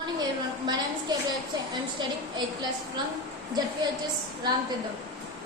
Good morning everyone, my name is Gabriel. I am studying 8th class from ZPHS Ramtindam.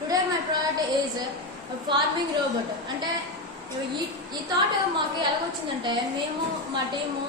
Today my project is a farming robot. అంటే ఈ thought మాకు ఎలాగొచ్చిందంటే మేము మా team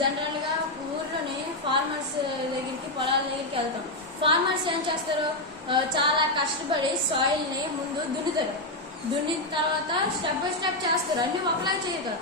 జనరల్గా ఊర్లోని farmers దగ్గరికి పొలాల దగ్గరికి వెళ్తాం. ఫార్మర్స్ ఏం చేస్తారు, చాలా కష్టపడి సాయిల్ని ముందు దున్నుతారు. దున్నిన తర్వాత స్టెప్ బై స్టెప్ చేస్తారు, అన్ని ఒకలా చేయరు.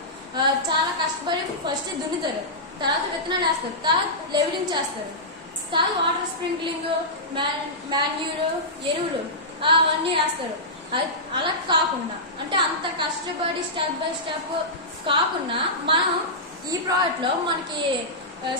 చాలా కష్టపడి ఫస్ట్ దున్నుతారు, తర్వాత విత్తనాలు వేస్తారు, తర్వాత లెవెలింగ్ చేస్తారు, తర్వాత వాటర్ స్ప్రింక్లింగ్, మాన్యూర్, ఎరువులు అవన్నీ వేస్తారు. అలా కాకుండా అంటే అంత కష్టపడి స్టెప్ బై స్టెప్ కాకుండా మనం ఈ ప్రాజెక్ట్ లో మనకి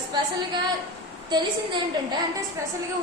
స్పెషల్ గా తెలిసింది ఏంటంటే, అంటే స్పెషల్ గా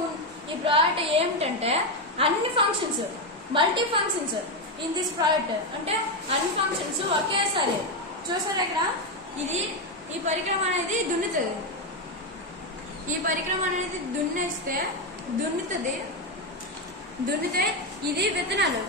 ఈ ప్రాజెక్ట్ ఏమిటంటే అన్ని functions, multi functions in this project. అంటే అన్ని ఫంక్షన్స్ ఒకేసారి చూసారు. ఇక్కడ ఈ పరికరం అనేది దున్నుతుంది. ఈ పరికరం అనేది దున్నితే ఇది విత్తనాలు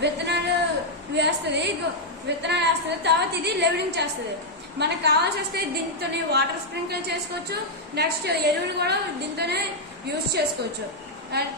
వేస్తుంది. తర్వాత ఇది లెవెలింగ్ చేస్తుంది. మనకు కావాల్సి వస్తే దీంతోనే వాటర్ స్ప్రింకిల్ చేసుకోవచ్చు. నెక్స్ట్ ఎరువులు కూడా దీంతోనే యూజ్ చేసుకోవచ్చు. అండ్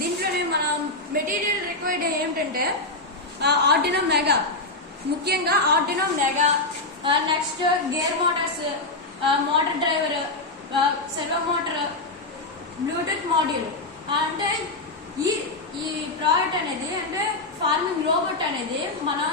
దీంట్లోనే మన మెటీరియల్ రిక్వైర్డ్ ఏమిటంటే ఆర్డినో మెగా, ముఖ్యంగా Arduino mega, next gear Motors, motor driver, servo motor, Bluetooth module. అంటే ఈ ప్రాజెక్ట్ అనేది అంటే ఫార్మింగ్ రోబోట్ అనేది మనం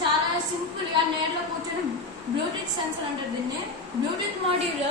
చాలా సింపుల్ గా నేరుగా కూర్చొని బ్లూటూత్ సెన్సర్ అంటారు దీన్ని. బ్లూటూత్ మాడ్యూల్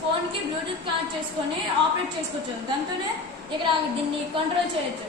ఫోన్ కి బ్లూటూత్ కనెక్ట్ చేసుకొని ఆపరేట్ చేసుకోవచ్చు. దాంతోనే ఇక్కడ దీన్ని కంట్రోల్ చేయొచ్చు.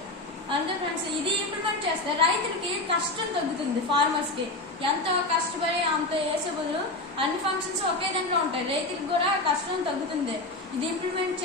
అంతే ఫ్రెండ్స్, ఇది ఇంప్లిమెంట్ చేస్తే రైతులకి కష్టం తగ్గుతుంది. ఫార్మర్స్ కి ఎంత కష్టపడి అంత వేసే బదులు అన్ని ఫంక్షన్స్ ఒకే దాంట్లో ఉంటాయి, రైతులకు కూడా కష్టం తగ్గుతుంది. ఇది ఇంప్లిమెంట్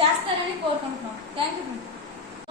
చేస్తారని కోరుకుంటున్నాం. Thank you.